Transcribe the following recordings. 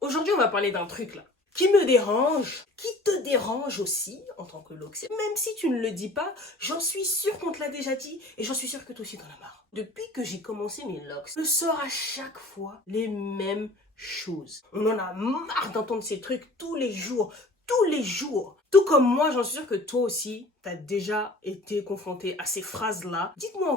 Aujourd'hui, on va parler d'un truc là qui me dérange, qui te dérange aussi en tant que loxier. Même si tu ne le dis pas, j'en suis sûre qu'on te l'a déjà dit et j'en suis sûre que toi aussi t'en as marre. Depuis que j'ai commencé mes locks, je sors à chaque fois les mêmes choses. On en a marre d'entendre ces trucs tous les jours. Tous les jours. Tout comme moi, j'en suis sûre que toi aussi, t'as déjà été confronté à ces phrases-là. Dites-moi en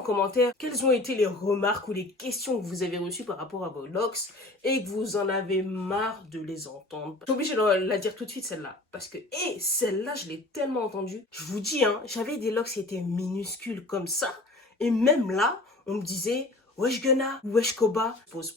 commentaire quelles ont été les remarques ou les questions que vous avez reçues par rapport à vos locks et que vous en avez marre de les entendre. Je suis obligée de la dire tout de suite celle-là. Parce que, celle-là, je l'ai tellement entendue. Je vous dis, j'avais des locks qui étaient minuscules comme ça. Et même là, on me disait, wesh Gunna, wesh Koba. Pause.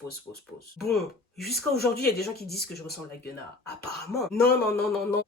Bon, jusqu'à aujourd'hui, il y a des gens qui disent que je ressemble à Gunna. Apparemment. Non.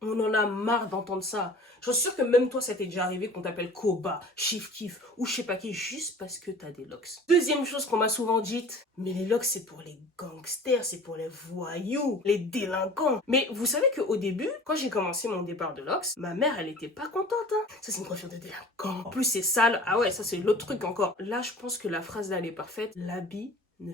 On en a marre d'entendre ça. Je suis sûre que même toi, ça t'est déjà arrivé qu'on t'appelle Koba, Chief Keef ou je sais pas qui, juste parce que t'as des locks. Deuxième chose qu'on m'a souvent dite, mais les locks, c'est pour les gangsters, c'est pour les voyous, les délinquants. Mais vous savez qu'au début, quand j'ai commencé mon départ de locks, ma mère, elle était pas contente. Ça, c'est une coiffure de délinquant. En plus, c'est sale. Ah ouais, ça, c'est l'autre truc encore. Là, je pense que la phrase là, elle est parfaite. L'habit ne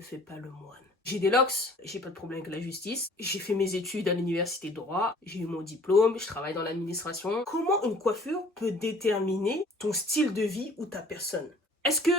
fait pas le moine. J'ai des locks, j'ai pas de problème avec la justice, j'ai fait mes études à l'université de droit, j'ai eu mon diplôme, je travaille dans l'administration. Comment une coiffure peut déterminer ton style de vie ou ta personne? Est-ce que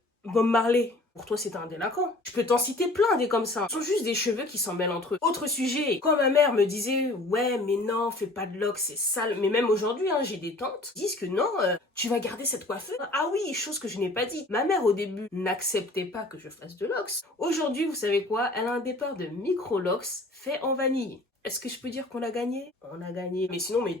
Bob Marley, pour toi, c'est un délinquant? Je peux t'en citer plein des comme ça. Ce sont juste des cheveux qui s'en mêlent entre eux. Autre sujet, quand ma mère me disait « Ouais, mais non, fais pas de locks, c'est sale. » Mais même aujourd'hui, j'ai des tantes qui disent que non, tu vas garder cette coiffure. Ah oui, chose que je n'ai pas dit. Ma mère, au début, n'acceptait pas que je fasse de locks. Aujourd'hui, vous savez quoi? Elle a un départ de micro-locks fait en vanille. Est-ce que je peux dire qu'on a gagné? On a gagné. Mais sinon, mes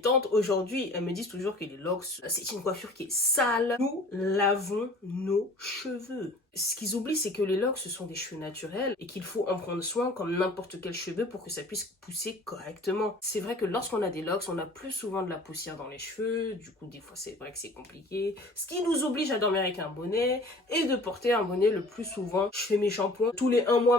tantes, aujourd'hui, elles me disent toujours que les locks, c'est une coiffure qui est sale. Nous lavons nos cheveux. Ce qu'ils oublient, c'est que les locks, ce sont des cheveux naturels et qu'il faut en prendre soin comme n'importe quel cheveu pour que ça puisse pousser correctement. C'est vrai que lorsqu'on a des locks, on a plus souvent de la poussière dans les cheveux. Du coup, des fois, c'est vrai que c'est compliqué. Ce qui nous oblige à dormir avec un bonnet et de porter un bonnet le plus souvent. Je fais mes shampoings tous les 1 mois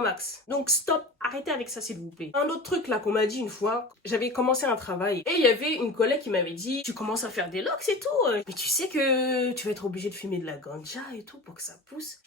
max. Donc, stop, arrêtez avec ça, s'il vous plaît. Un autre truc là qu'on m'a dit une fois, j'avais commencé un travail et il y avait une collègue qui m'avait dit « Tu commences à faire des locks et tout, mais tu sais que tu vas être obligé de fumer de la ganja et tout pour que ça pousse. »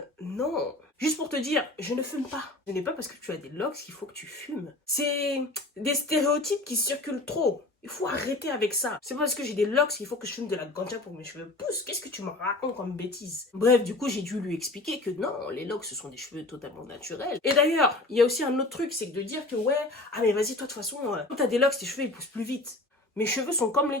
Non. Juste pour te dire, je ne fume pas. Ce n'est pas parce que tu as des locks qu'il faut que tu fumes. C'est des stéréotypes qui circulent trop. Il faut arrêter avec ça. C'est pas parce que j'ai des locks qu'il faut que je fume de la ganja pour que mes cheveux poussent. Qu'est-ce que tu me racontes comme bêtise? Bref, du coup, j'ai dû lui expliquer que non, les locks, ce sont des cheveux totalement naturels. Et d'ailleurs, il y a aussi un autre truc, c'est de dire que ouais, ah mais vas-y, toi, de toute façon, quand t'as des locks, tes cheveux, ils poussent plus vite. Mes cheveux sont comme les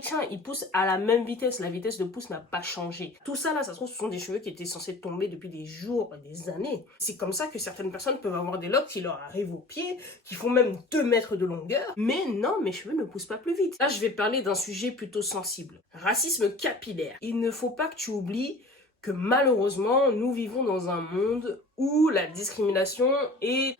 tiens, ils poussent à la même vitesse. La vitesse de pousse n'a pas changé. Tout ça là, ça se trouve, ce sont des cheveux qui étaient censés tomber depuis des jours, des années. C'est comme ça que certaines personnes peuvent avoir des locks qui leur arrivent aux pieds, qui font même 2 mètres de longueur. Mais non, mes cheveux ne poussent pas plus vite. Là, je vais parler d'un sujet plutôt sensible. Racisme capillaire. Il ne faut pas que tu oublies que malheureusement, nous vivons dans un monde où la discrimination est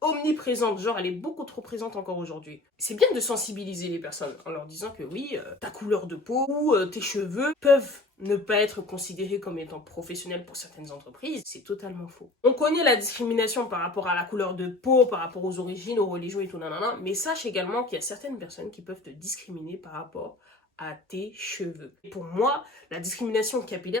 omniprésente, genre elle est beaucoup trop présente encore aujourd'hui. C'est bien de sensibiliser les personnes en leur disant que oui, ta couleur de peau ou tes cheveux peuvent ne pas être considérés comme étant professionnels pour certaines entreprises, c'est totalement faux. On connaît la discrimination par rapport à la couleur de peau, par rapport aux origines, aux religions et tout, nanana, mais sache également qu'il y a certaines personnes qui peuvent te discriminer par rapport à tes cheveux. Et pour moi, la discrimination capillaire,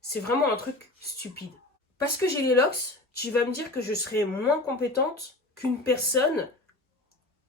c'est vraiment un truc stupide. Parce que j'ai les locks, tu vas me dire que je serai moins compétente qu'une personne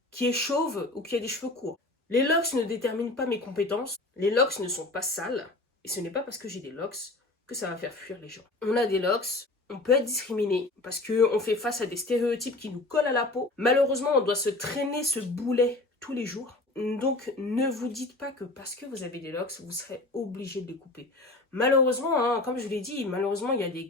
qui est chauve ou qui a des cheveux courts. Les locks ne déterminent pas mes compétences, les locks ne sont pas sales, et ce n'est pas parce que j'ai des locks que ça va faire fuir les gens. On a des locks, on peut être discriminé parce qu'on fait face à des stéréotypes qui nous collent à la peau. Malheureusement, on doit se traîner ce boulet tous les jours. Donc, ne vous dites pas que parce que vous avez des locks, vous serez obligé de les couper. Malheureusement, comme je l'ai dit, malheureusement, il y a des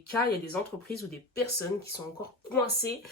cas, il y a des entreprises ou des personnes qui sont encore coincées,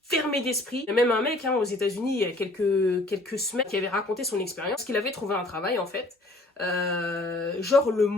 fermées d'esprit. Il y a même un mec aux États-Unis il y a quelques semaines qui avait raconté son expérience, qu'il avait trouvé un travail en fait. Genre au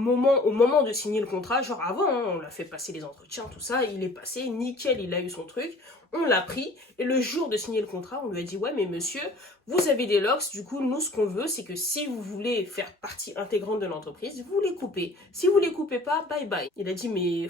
moment de signer le contrat, genre avant, on l'a fait passer les entretiens, tout ça, il est passé, nickel, il a eu son truc, on l'a pris, et le jour de signer le contrat, on lui a dit, ouais mais monsieur, vous avez des locks, du coup nous ce qu'on veut c'est que si vous voulez faire partie intégrante de l'entreprise, vous les coupez, si vous les coupez pas, bye bye. Il a dit mais...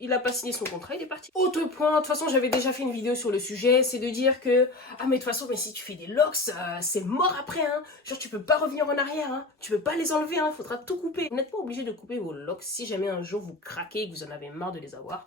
Il a pas signé son contrat, il est parti. Autre point, de toute façon j'avais déjà fait une vidéo sur le sujet, c'est de dire que ah mais de toute façon mais si tu fais des locks, c'est mort après genre tu peux pas revenir en arrière tu peux pas les enlever faudra tout couper. Vous n'êtes pas obligé de couper vos locks si jamais un jour vous craquez et que vous en avez marre de les avoir.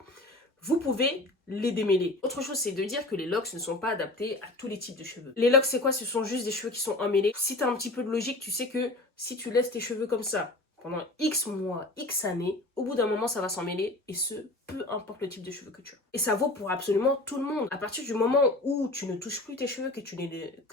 vous pouvez les démêler. Autre chose, c'est de dire que les locks ne sont pas adaptés à tous les types de cheveux. Les locks, c'est quoi? Ce sont juste des cheveux qui sont emmêlés. Si tu as un petit peu de logique, tu sais que si tu laisses tes cheveux comme ça pendant X mois, X années, au bout d'un moment, ça va s'emmêler, et ce, peu importe le type de cheveux que tu as. Et ça vaut pour absolument tout le monde. À partir du moment où tu ne touches plus tes cheveux, que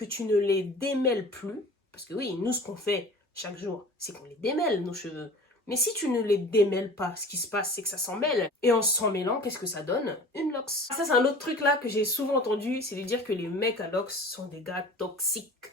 tu ne les démêles plus, parce que oui, nous, ce qu'on fait chaque jour, c'est qu'on les démêle, nos cheveux. Mais si tu ne les démêles pas, ce qui se passe, c'est que ça s'en mêle. Et en s'en mêlant, qu'est-ce que ça donne? Une locks. Ça, c'est un autre truc là que j'ai souvent entendu, c'est de dire que les mecs à locks sont des gars toxiques.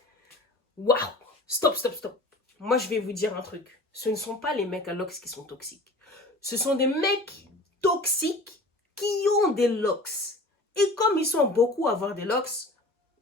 Waouh! Stop, stop, stop. Moi, je vais vous dire un truc. Ce ne sont pas les mecs à locks qui sont toxiques. Ce sont des mecs toxiques qui ont des locks. Et comme ils sont beaucoup à avoir des locks,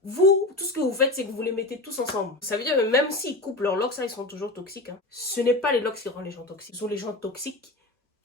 vous, tout ce que vous faites, c'est que vous les mettez tous ensemble. Ça veut dire que même s'ils coupent leurs locks, ça, ils sont toujours toxiques. Hein. Ce n'est pas les locks qui rendent les gens toxiques. Ce sont les gens toxiques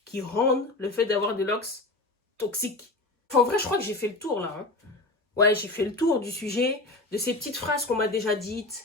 qui rendent le fait d'avoir des locks toxiques. Enfin, en vrai, je crois que j'ai fait le tour, là. Hein. Ouais, j'ai fait le tour du sujet, de ces petites phrases qu'on m'a déjà dites,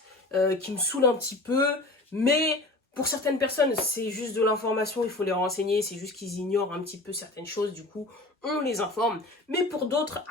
qui me saoulent un petit peu. Mais pour certaines personnes, c'est juste de l'information, il faut les renseigner. C'est juste qu'ils ignorent un petit peu certaines choses, du coup, on les informe. Mais pour d'autres,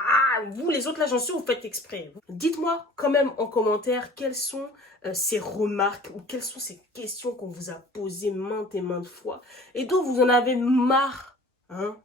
vous les autres, là, j'en suis, vous faites exprès. Dites-moi quand même en commentaire quelles sont ces remarques ou quelles sont ces questions qu'on vous a posées maintes et maintes fois et dont vous en avez marre,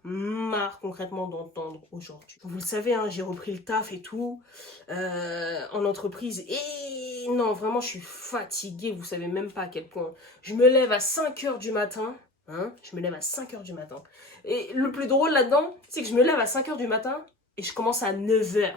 marre concrètement d'entendre aujourd'hui. Vous le savez, hein, j'ai repris le taf et tout en entreprise et non, vraiment, je suis fatiguée, vous savez même pas à quel point. Je me lève à 5h du matin. Je me lève à 5h du matin. Et le plus drôle là-dedans, c'est que je me lève à 5h du matin et je commence à 9h.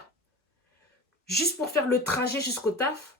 Juste pour faire le trajet jusqu'au taf,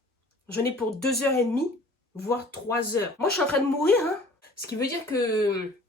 j'en ai pour 2h30, voire 3h. Moi, je suis en train de mourir, hein. Ce qui veut dire que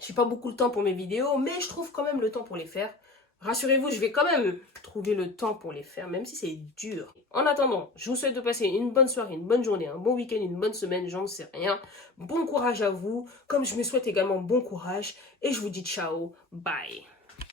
j'ai pas beaucoup le temps pour mes vidéos, mais je trouve quand même le temps pour les faire. Rassurez-vous, je vais quand même trouver le temps pour les faire, même si c'est dur. En attendant, je vous souhaite de passer une bonne soirée, une bonne journée, un bon week-end, une bonne semaine, j'en sais rien. Bon courage à vous, comme je me souhaite également bon courage. Et je vous dis ciao, bye.